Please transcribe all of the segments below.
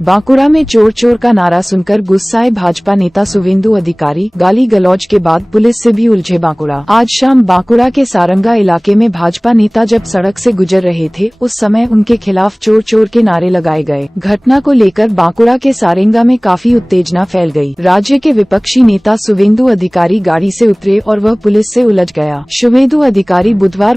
बांकुड़ा में चोर चोर का नारा सुनकर गुस्साए भाजपा नेता शुवेंदु अधिकारी, गाली गलौज के बाद पुलिस से भी उलझे बांकुड़ा। आज शाम बांकुड़ा के सारंगा इलाके में भाजपा नेता जब सड़क से गुजर रहे थे, उस समय उनके खिलाफ चोर चोर के नारे लगाए गए। घटना को लेकर बांकुड़ा के सारंगा में काफी उत्तेजना फैल गई। राज्य के विपक्षी नेता शुवेंदु अधिकारी गाड़ी से उतरे और वह पुलिस से उलझ गया। शुवेंदु अधिकारी बुधवार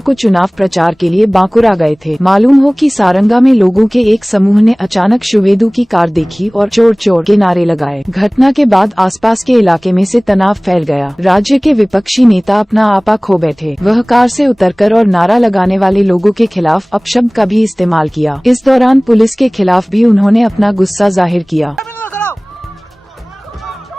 को चुनाव प्रचार के लिए बांकुड़ा गए थे। मालूम हो कि सारंगा में लोगों के एक समूह ने अचानक शुवेंदु की कार देखी और चोर चोर के नारे लगाए। घटना के बाद आसपास के इलाके में से तनाव फैल गया। राज्य के विपक्षी नेता अपना आपा खो बैठे। वह कार से उतरकर और नारा लगाने वाले लोगों के खिलाफ अपशब्द का भी इस्तेमाल किया। इस दौरान पुलिस के खिलाफ भी उन्होंने अपना गुस्सा जाहिर किया।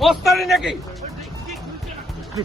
মস্তানি নাকি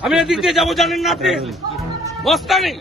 আমি এদিক দিয়ে যাবো জানেন না আপনি? মস্তানি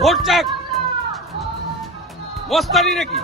ভোট চাক মস্তানি নাকি?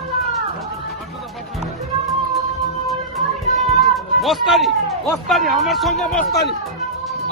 মস্তানি মস্তানি আমার সঙ্গে মস্তানি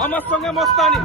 আমার সঙ্গে মস্তানি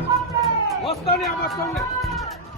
মস্তানি আমার সঙ্গে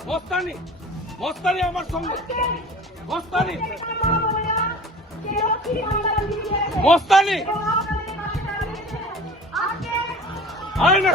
মস্তানি মস্তানি আমার সঙ্গে মস্তানি মস্তানি আয় না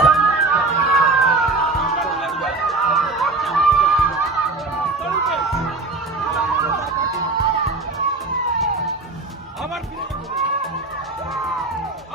আমার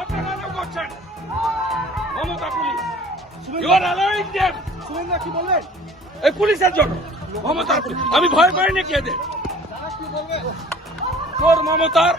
আপনারা করছেন Mamata police you are allowing them শুনেন কি বললেন এই পুলিশের জন্য মমতার আমি ভয় পাই না কে দে কি বলবে তোর মমতার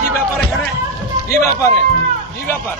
কি ব্যাপার এখানে কি ব্যাপার কি ব্যাপার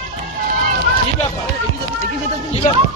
কি ব্যাপার কি ব্যাপার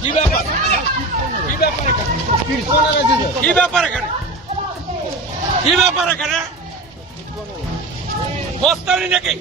কি ব্যাপার কি ব্যাপার কি ব্যাপার এখানে কি ব্যাপার এখানে মস্তানি নাকি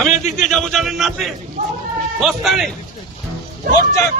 আমি এদিক দিয়ে যাবো জানেন না আপনি? মস্তানি ভোট চাক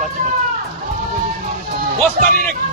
মস্তানি নাকি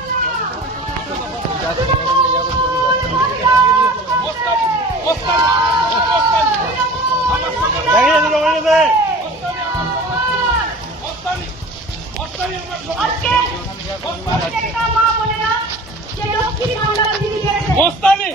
মস্তানি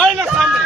আয় না সামনে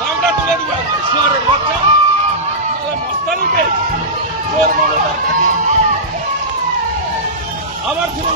সামনে তুলে দিবে শহরের বাচ্চা মস্তানিকে চোর মমতা আবার ফিরে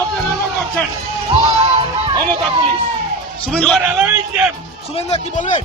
আপনারা নাম করছেন Mamata police you are allowing them Suvendu কি বলবেন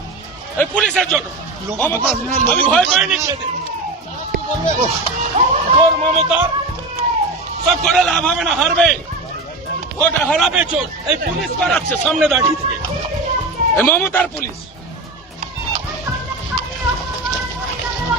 এই পুলিশের জন্য মমতা আমি ভয় পাই না কে দে চোর মমতার সব করে লাভ হবে না, হারবে ওটা হারাবে চোর। এই পুলিশ করাচ্ছে সামনে দাঁড়িয়ে থেকে এই মমতার পুলিশ।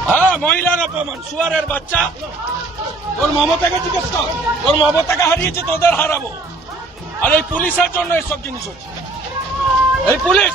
হ্যাঁ মহিলার অপমান শুয়ারের বাচ্চা তোর মমতাকে জিজ্ঞেস কর, তোর মমতাকে হারিয়েছে তোদের হারাবো। আর এই পুলিশের জন্য এসব জিনিস হচ্ছে। এই পুলিশ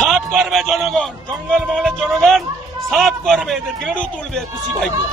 সাফ করবে জনগণ, জঙ্গল মহলের জনগণ সাফ করবে, এদের গেড়ু তুলবে খুশি ভাইকে।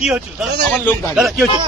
কি হচ্ছে আমার লোক কি হচ্ছে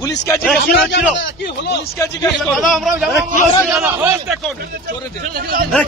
পুলিশকে কি হলো পুলিশকে জিজ্ঞেস করো। আমরাও যাবো দেখুন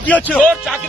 কি হচ্ছে চোর চাকরি